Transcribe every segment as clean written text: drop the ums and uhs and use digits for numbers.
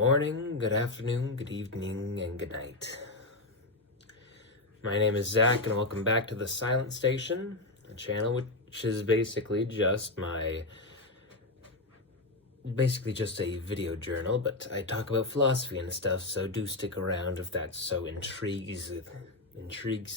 morning, good afternoon, good evening, and good night. My name is Zach, and welcome back to the Silent Station, a channel which is basically just a video journal, but I talk about philosophy and stuff, so do stick around if that so intrigues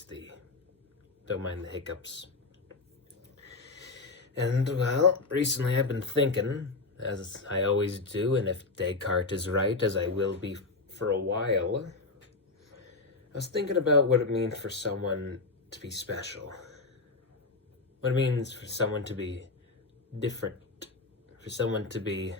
thee. Don't mind the hiccups. And, well, recently I've been thinking, as I always do, and if Descartes is right, as I will be for a while, I was thinking about what it means for someone to be special. What it means for someone to be different. For someone to be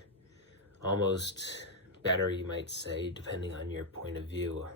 almost better, you might say, depending on your point of view.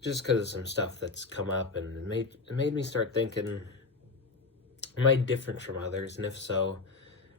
Just because of some stuff that's come up, and it made me start thinking, am I different from others? And if so,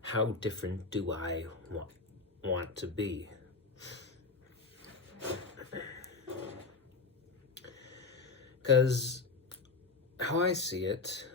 how different do I want to be? Because how I see it,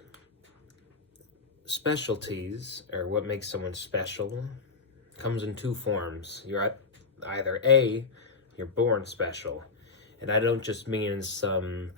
specialties, or what makes someone special, comes in two forms. You're either A, you're born special, and I don't just mean in some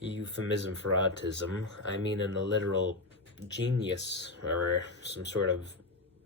euphemism for autism, I mean in a literal genius, or some sort of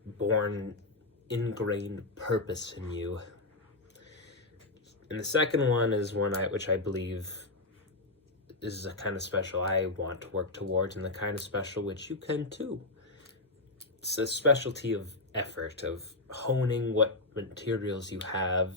born ingrained purpose in you. And the second one is one which I believe is a kind of special I want to work towards, and the kind of special which you can too. It's a specialty of effort, of honing what materials you have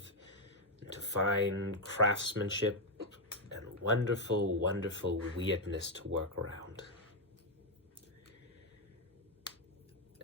to find craftsmanship and wonderful, wonderful weirdness to work around.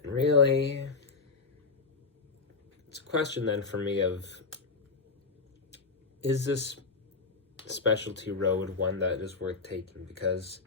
And really, it's a question then for me of, is this specialty road one that is worth taking? Because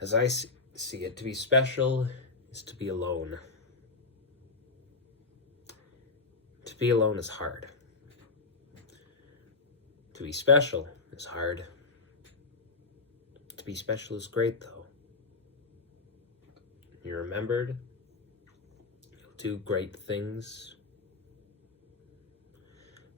as I see it, to be special is to be alone. To be alone is hard. To be special is hard. To be special is great, though. You're remembered. You'll do great things.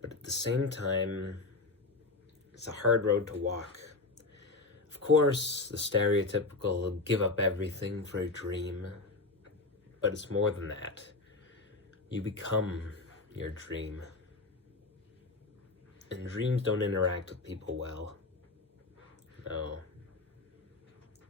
But at the same time, it's a hard road to walk. Of course, the stereotypical give up everything for a dream, but it's more than that. You become your dream. And dreams don't interact with people well. No.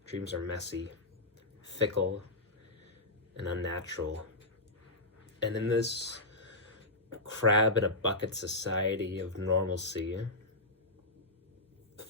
Dreams are messy, fickle, and unnatural. And in this crab in a bucket society of normalcy,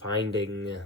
finding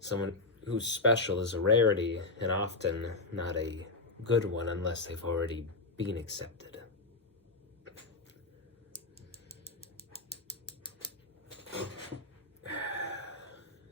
someone who's special is a rarity, and often not a good one unless they've already been accepted.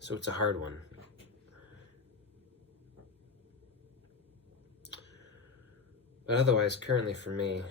So it's a hard one. But otherwise, currently for me,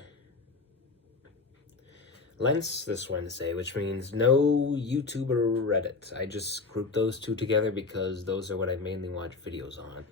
Lents this Wednesday, which means no YouTube or Reddit. I just grouped those two together because those are what I mainly watch videos on.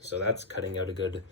So that's cutting out a good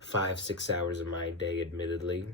5-6 hours of my day, admittedly.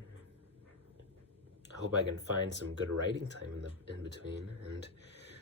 I hope I can find some good writing time in between. And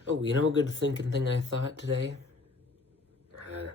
oh, you know a good thinking thing I thought today?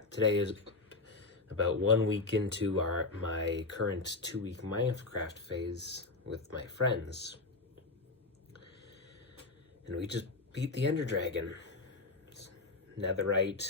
Today is about 1 week into my current 2-week Minecraft phase with my friends. And we just beat the Ender Dragon. Netherite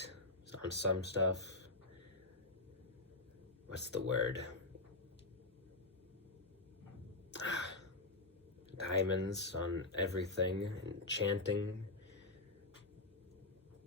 on some stuff. What's the word? Diamonds on everything. Enchanting.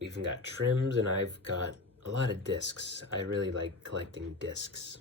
We even got trims, and I've got a lot of discs. I really like collecting discs.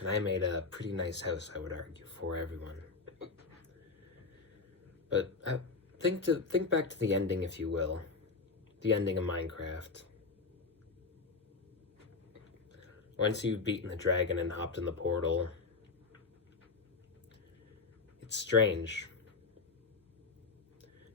And I made a pretty nice house, I would argue, for everyone. But think back to the ending, if you will. The ending of Minecraft. Once you've beaten the dragon and hopped in the portal, it's strange.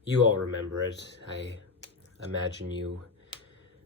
You all remember it. I imagine you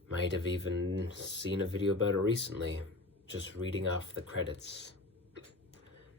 might have even seen a video about it recently, just reading off the credits.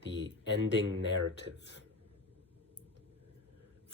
The ending narrative.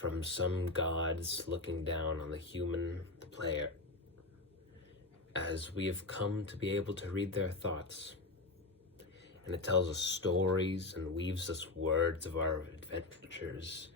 from some gods looking down on the human, the player, as we have come to be able to read their thoughts. And it tells us stories and weaves us words of our adventures,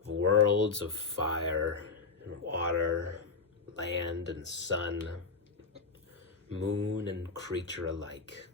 of worlds of fire and water, land and sun, moon and creature alike.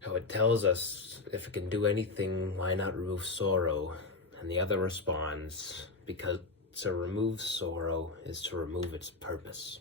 How it tells us if it can do anything, why not remove sorrow? And the other responds, because to remove sorrow is to remove its purpose.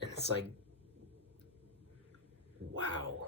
And it's like, wow.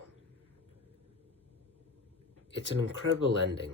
It's an incredible ending.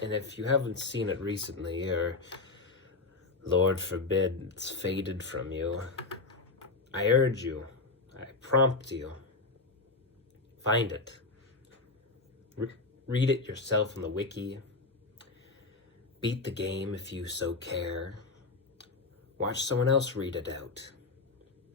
And if you haven't seen it recently, or Lord forbid it's faded from you, I urge you, I prompt you, find it. Read it yourself on the wiki. Beat the game if you so care. Watch someone else read it out.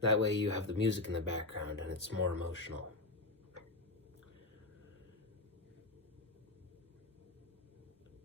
That way you have the music in the background and it's more emotional.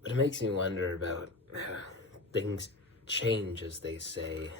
But it makes me wonder about things change, as they say.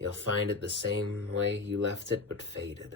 You'll find it the same way you left it, but faded.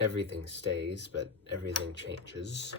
Everything stays, but everything changes.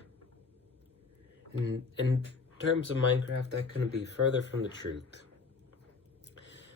In terms of Minecraft, that couldn't be further from the truth.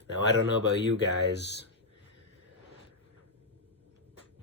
Now, I don't know about you guys,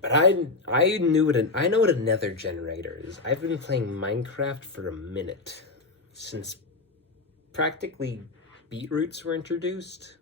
but I know what a nether generator is. I've been playing Minecraft for a minute, since practically beetroots were introduced.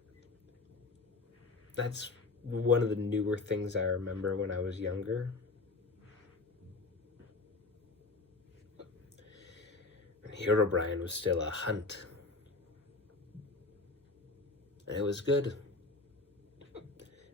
That's one of the newer things I remember when I was younger. And Herobrine was still a hunt. And it was good.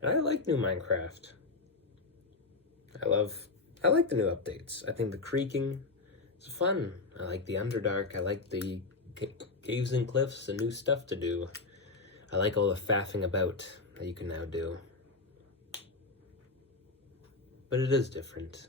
And I like new Minecraft. I like the new updates. I think the creaking is fun. I like the Underdark. I like the caves and cliffs and new stuff to do. I like all the faffing about that you can now do. But it is different.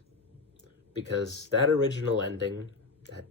Because that original ending, that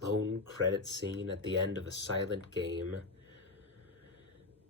lone credit scene at the end of a silent game,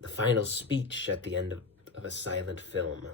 the final speech at the end of a silent film,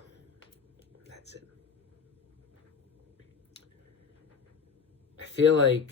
that's it. I feel like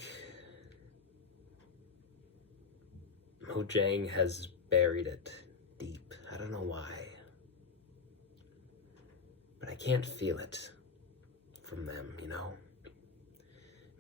Mojang has buried it deep. I don't know why. But I can't feel it from them, you know?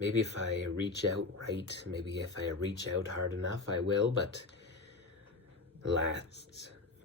Maybe if I reach out right, maybe if I reach out hard enough, I will, but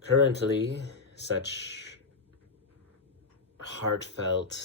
currently, such heartfelt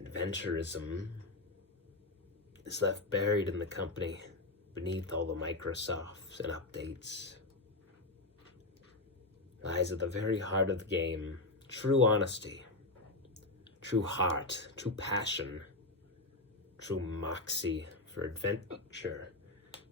adventurism is left buried in the company beneath all the Microsofts and updates. Lies at the very heart of the game, true honesty, true heart, true passion, true moxie for adventure,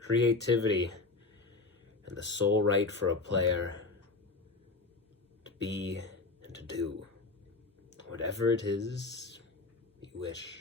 creativity, and the sole right for a player to be and to do whatever it is you wish.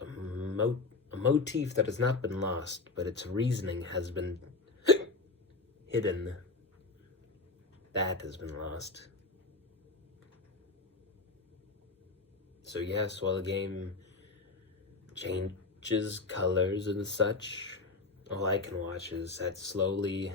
A motif that has not been lost, but its reasoning has been hidden. That has been lost. So yes, while the game changes colors and such, all I can watch is that slowly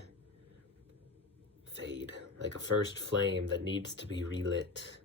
fade, like a first flame that needs to be relit.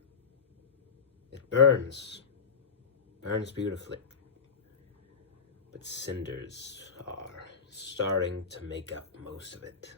It burns beautifully, but cinders are starting to make up most of it.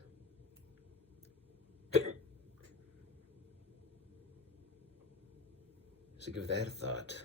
So give that a thought.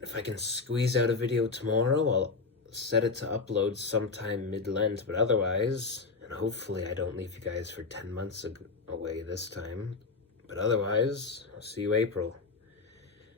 If I can squeeze out a video tomorrow, I'll set it to upload sometime mid-Lent, but otherwise, and hopefully I don't leave you guys for 10 months away this time, but otherwise, I'll see you April.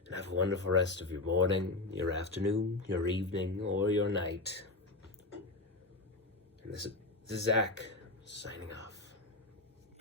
And have a wonderful rest of your morning, your afternoon, your evening, or your night. And this is Zach, signing